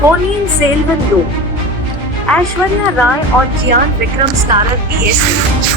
पोन्नियिन सेल्वन 2। ऐश्वर्या राय और Chiyaan Vikram starrer PS।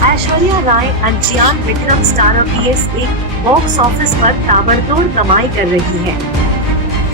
Aishwarya Rai और Chiyaan Vikram starrer PS1 box office पर ताबड़तोड़ कमाई कर रही है।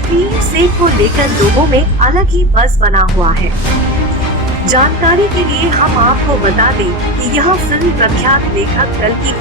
PS1 को लेकर लोगों में अलग ही बज़ बना हुआ है। जानकारी के लिए हम आपको बता दें कि यह फिल्म प्रख्यात लेखक कल्कि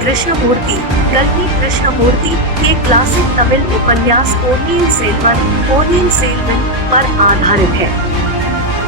कृष्णमूर्ति के क्लासिक तमिल उपन्यास पोन्नियिन सेल्वन पर आधारित है।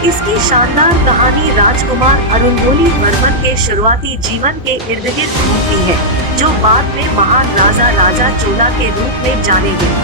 इसकी शानदार कहानी राजकुमार अरुणमोली वर्मन के शुरुआती जीवन के इर्द-गिर्द घूमती है, जो बाद में महान राजा चोला के रूप में जाने गए।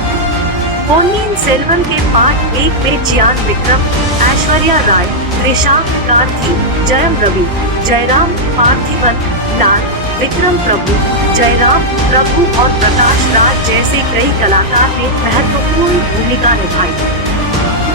पोन्नियिन सेल्वन के पार्ट 1 में जियान विक्रम, ऐश्वर्या राय, त्रिशांक कार्थी, जयम रवि, जयराम पार्थिबन, लाल, विक्रम प्रभु, जयराम प्रभु और प्रकाश राज जैसे कई कलाकार ने महत्वपूर्ण भूमिका निभाई।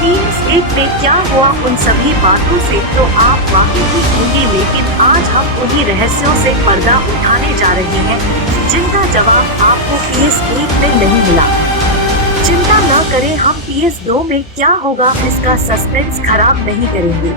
PS1 में क्या हुआ, उन सभी बातों से तो आप वाकिफ ही होंगे, लेकिन आज हम उन्हीं रहस्यों से पर्दा उठाने जा रहे हैं जिनका जवाब आपको PS1 में नहीं मिला। चिंता न करें, हम PS2 में क्या होगा इसका सस्पेंस खराब नहीं करेंगे।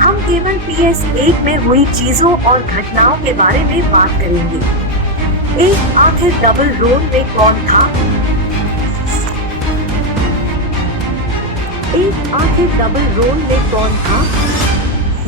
हम केवल PS1 में हुई चीजों और घटनाओं के बारे में बात करेंगे। एक आखिर डबल रोल में कौन था? एक आखिर डबल रोल में कौन था?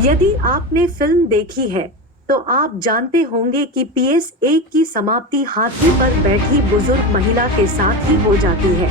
यदि आपने फिल्म देखी है तो आप जानते होंगे कि PS1 की समाप्ति हाथी पर बैठी बुजुर्ग महिला के साथ ही हो जाती है।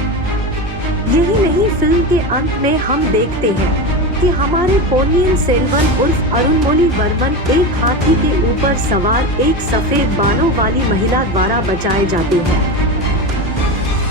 यही नहीं, फिल्म के अंत में हम देखते हैं कि हमारे पोन्नियिन सेल्वन उर्फ अरुणमोली वर्मन एक हाथी के ऊपर सवार एक सफेद बालों वाली महिला द्वारा बचाए जाते हैं।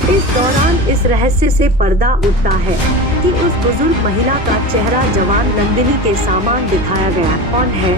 इस दौरान इस रहस्य से पर्दा उठता है कि उस बुजुर्ग महिला का चेहरा जवान नंदिनी के समान दिखाया गया। कौन है?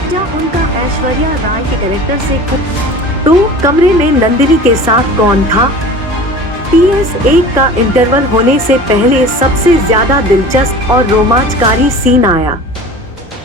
क्या उनका ऐश्वर्या राय के कैरेक्टर से तो कमरे में नंदिनी के साथ कौन था? PS1 का इंटरवल होने से पहले सबसे ज्यादा दिलचस्प और रोमांचकारी सीन आया।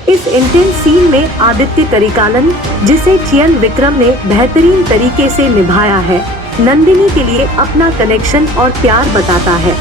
इस इंटेंस सीन में आदित्य करिकालन, जिसे जियान विक्रम ने बेहतरीन तरीके से निभाया है, नंदिनी के लिए अपना कनेक्शन और प्यार बताता है।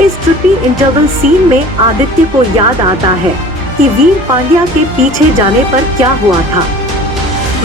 इस छुट्टी इंटरवल सीन में आदित्य को याद आता है कि वीर पांड्या के पीछे जाने पर क्या हुआ था।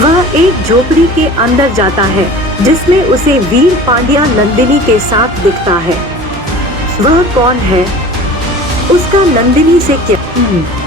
वह एक झोपड़ी के अंदर जाता है जिसमें उसे वीर पांड्या नंदिनी के साथ दिखता है। वह कौन है? उसका नंदिनी से क्या?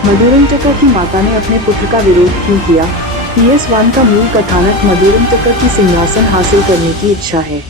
मधुरंजका की माता ने अपने पुत्र का विरोध क्यों किया? PS1 का मूल कथानक मधुरंजका की सिंहासन हासिल करने की इच्छा है।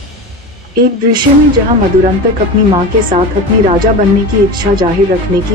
एक दृश्य में जहां मधुरंतक अपनी मां के साथ अपनी राजा बनने की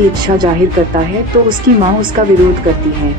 इच्छा जाहिर करता है तो उसकी मां उसका विरोध करती है।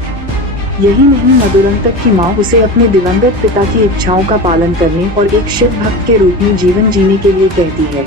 यही नहीं, मधुरंतक की मां उसे अपने दिवंगत पिता की इच्छाओं का पालन करने और एक शिव भक्त के रूप में जीवन जीने के लिए कहती है।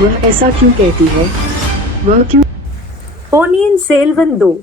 वह ऐसा क्यों कहती है? वह क्यों? पोन्नियिन सेल्वन 2।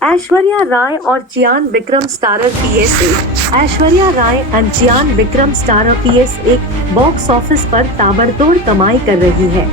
ऐश्वर्या राय और जियान विक्रम स्टारर PS1। ऐश्वर्या राय और Chiyaan Vikram starrer PS1 box office पर ताबड़तोड़ कमाई कर रही है।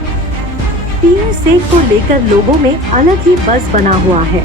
PS1 को लेकर लोगों में अलग ही बज़ बना हुआ है।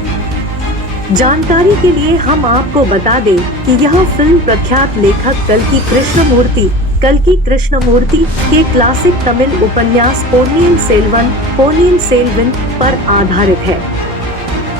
जानकारी के लिए हम आपको बता दें कि यह फिल्म प्रख्यात लेखक कल्कि कृष्णमूर्ति के क्लासिक तमिल उपन्यास पोन्नियिन सेल्वन पर आधारित है।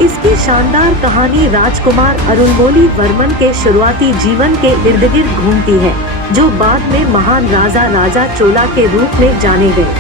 इसकी शानदार कहानी राजकुमार अरुणमोली वर्मन के शुरुआती जीवन के इर्द-गिर्द घूमती है, जो बाद में महान राजा चोला के रूप में जाने गए।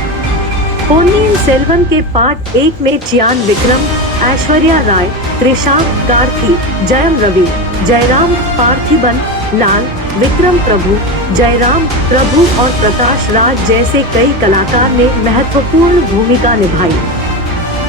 पोन्नियिन सेल्वन के पार्ट 1 में जियान विक्रम, ऐश्वर्या राय, त्रिशांक कार्थी, जयम रवि, जयराम पार्थिबन, लाल, विक्रम प्रभु, जयराम प्रभु और प्रकाश राज जैसे कई कलाकार ने महत्वपूर्ण भूमिका निभाई।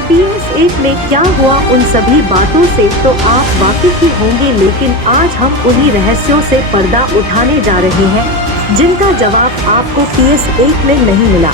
PS1 में क्या हुआ, उन सभी बातों से तो आप वाकिफ ही होंगे, लेकिन आज हम उन्हीं रहस्यों से पर्दा उठाने जा रहे हैं जिनका जवाब आपको PS1 में नहीं मिला।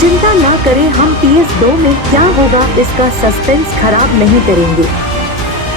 चिंता न करें, हम PS2 में क्या होगा इसका सस्पेंस खराब नहीं करेंगे।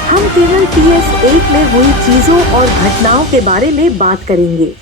हम केवल PS1 में हुई चीजों और घटनाओं के बारे में बात करेंगे।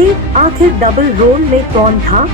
एक आखिर डबल रोल में कौन था?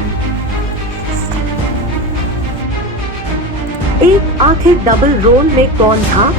एक आखिर डबल रोल में कौन था?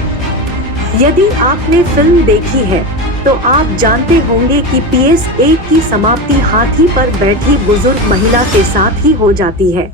यदि आपने फिल्म देखी है तो आप जानते होंगे कि PS1 की समाप्ति हाथी पर बैठी बुजुर्ग महिला के साथ ही हो जाती है।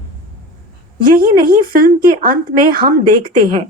यही नहीं, फिल्म के अंत में हम देखते हैं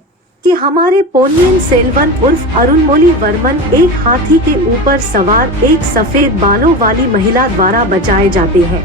कि हमारे पोन्नियिन सेल्वन उर्फ अरुणमोली वर्मन एक हाथी के ऊपर सवार एक सफेद बालों वाली महिला द्वारा बचाए जाते हैं।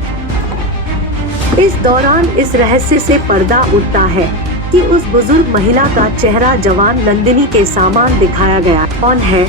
इस दौरान इस रहस्य से पर्दा उठता है कि उस बुजुर्ग महिला का चेहरा जवान नंदिनी के समान दिखाया गया कौन है।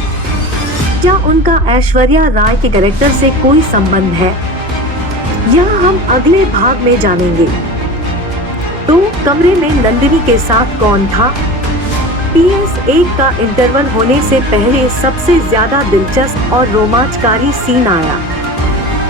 क्या उनका ऐश्वर्या राय के कैरेक्टर से कोई संबंध है, यह हम अगले भाग में जानेंगे। तो कमरे में नंदिनी के साथ कौन था? PS1 का इंटरवल होने से पहले सबसे ज्यादा दिलचस्प और रोमांचकारी सीन आया।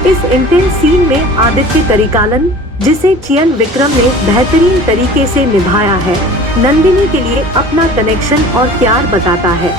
इस इंटेंस सीन में आदित्य करिकालन, जिसे चियान विक्रम ने बेहतरीन तरीके से निभाया है, नंदिनी के लिए अपना कनेक्शन और प्यार बताता है।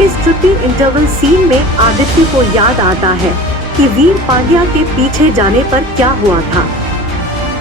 इस ट्रिपी इंटरवल सीन में आदित्य को याद आता है कि वीर पांड्या के पीछे जाने पर क्या हुआ था।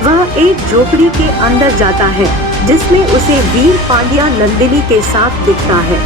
वह एक झोपड़ी के अंदर जाता है जिसमें उसे वीर पांड्या नंदिनी के साथ दिखता है।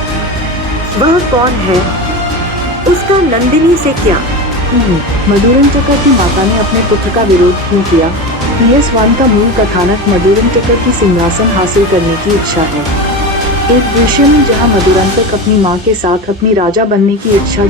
वह कौन है? उसका नंदिनी से क्या? मधुरंचकर की माता ने अपने पुत्र का विरोध क्यों किया? PS1 का मूल कथानक मधुरंचकर की सिंहासन हासिल करने की इच्छा है। एक दृश्य में जहां मधुरंचक अपनी मां के साथ अपनी राजा बनने की इच्छा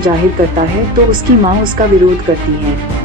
जाहिर करता है तो उसकी मां उसका विरोध करती है।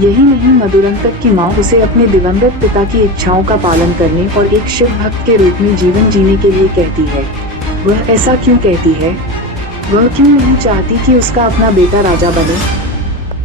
यही नहीं, मधुरंचक की मां उसे अपने दिवंगत पिता की इच्छाओं का पालन करने और एक शिव भक्त के रूप में जीवन जीने के लिए कहती है। वह ऐसा क्यों कहती है? वह क्यों नहीं चाहती कि उसका अपना बेटा राजा बने?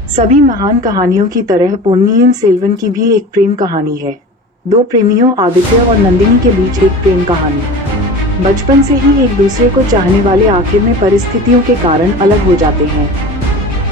सभी महान कहानियों की तरह पोन्नियिन सेल्वन की भी एक प्रेम कहानी है। दो प्रेमियों आदित्य और नंदिनी के बीच एक प्रेम कहानी। बचपन से ही एक दूसरे को चाहने वाले आखिर में परिस्थितियों के कारण अलग हो जाते हैं।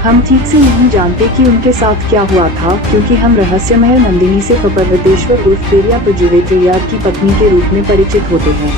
हम ठीक से नहीं जानते कि उनके साथ क्या हुआ था, क्योंकि हम रहस्यमय नंदिनी से पर्वतेश्वर उर्फ पेरिया प्रजुवेत्रियार की पत्नी के रूप में परिचित होते हैं।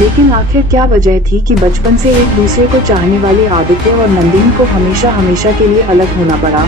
लेकिन आखिर क्या वजह थी कि बचपन से एक दूसरे को चाहने वाले आदित्य और नंदिनी को हमेशा के लिए अलग होना पड़ा?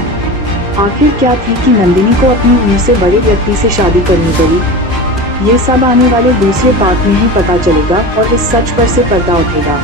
आखिर क्या थी कि नंदिनी को अपनी उम्र से बड़े व्यक्ति से शादी करनी पड़ी? ये सब आने वाले दूसरे पार्ट में ही पता चलेगा और इस सच पर से पर्दा उठेगा।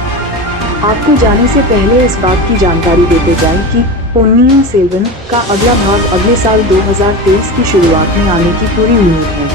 आपको जाने से पहले इस बात की जानकारी देते जाएं कि पोन्नियिन सेल्वन का अगला भाग अगले साल 2023 की शुरुआत में आने की पूरी उम्मीद है।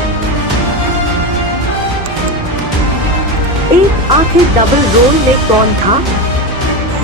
एक आखिर डबल रोल में कौन था?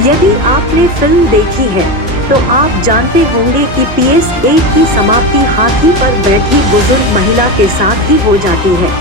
यदि आपने फिल्म देखी है तो आप जानते होंगे कि PS1 की समाप्ति हाथी पर बैठी बुजुर्ग महिला के साथ ही हो जाती है।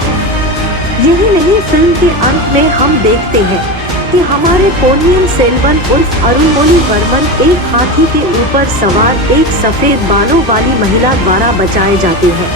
यही नहीं, फिल्म के अंत में हम देखते हैं कि हमारे पोन्नियिन सेल्वन उर्फ अरुणमोली वर्मन एक हाथी के ऊपर सवार एक सफेद बालों वाली महिला द्वारा बचाए जाते हैं।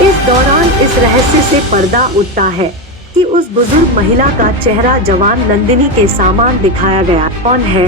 इस दौरान इस रहस्य से पर्दा उठता है कि उस बुजुर्ग महिला का चेहरा जवान नंदिनी के समान दिखाया गया कौन है।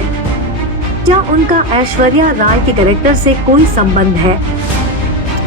क्या उनका ऐश्वर्या राय के कैरेक्टर से कोई संबंध है,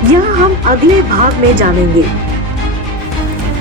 यह हम अगले भाग में जानेंगे।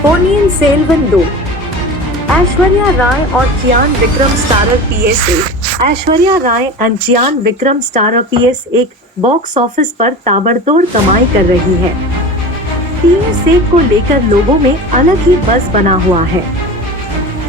पोन्नियिन सेल्वन 2, ऐश्वर्या राय और Chiyaan Vikram starrer PS1। Aishwarya Rai and Chiyaan Vikram starrer PS1 box office पर ताबड़तोड़ कमाई कर रही है। PS1 को लेकर लोगों में अलग ही बज़ बना हुआ है।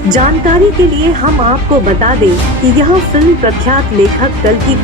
जानकारी के लिए हम आपको बता दें कि यह फिल्म प्रख्यात लेखक कल्कि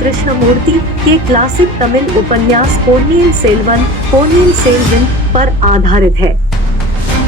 कृष्णमूर्ति के क्लासिक तमिल उपन्यास पोन्नियिन सेल्वन पर आधारित है।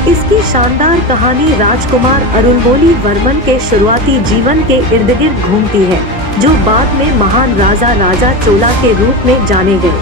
इसकी शानदार कहानी राजकुमार अरुणमोली वर्मन के शुरुआती जीवन के इर्द गिर्द घूमती है, जो बाद में महान राजा चोला के रूप में जाने गए।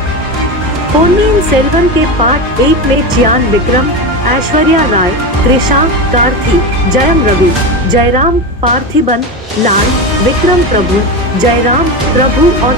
पोन्नियिन सेल्वन के पार्ट 1 में चियान विक्रम, ऐश्वर्या राय, त्रिशा, कार्ति, जयम रवि, जयराम पार्थिबन लाल, विक्रम प्रभु, जयराम प्रभु और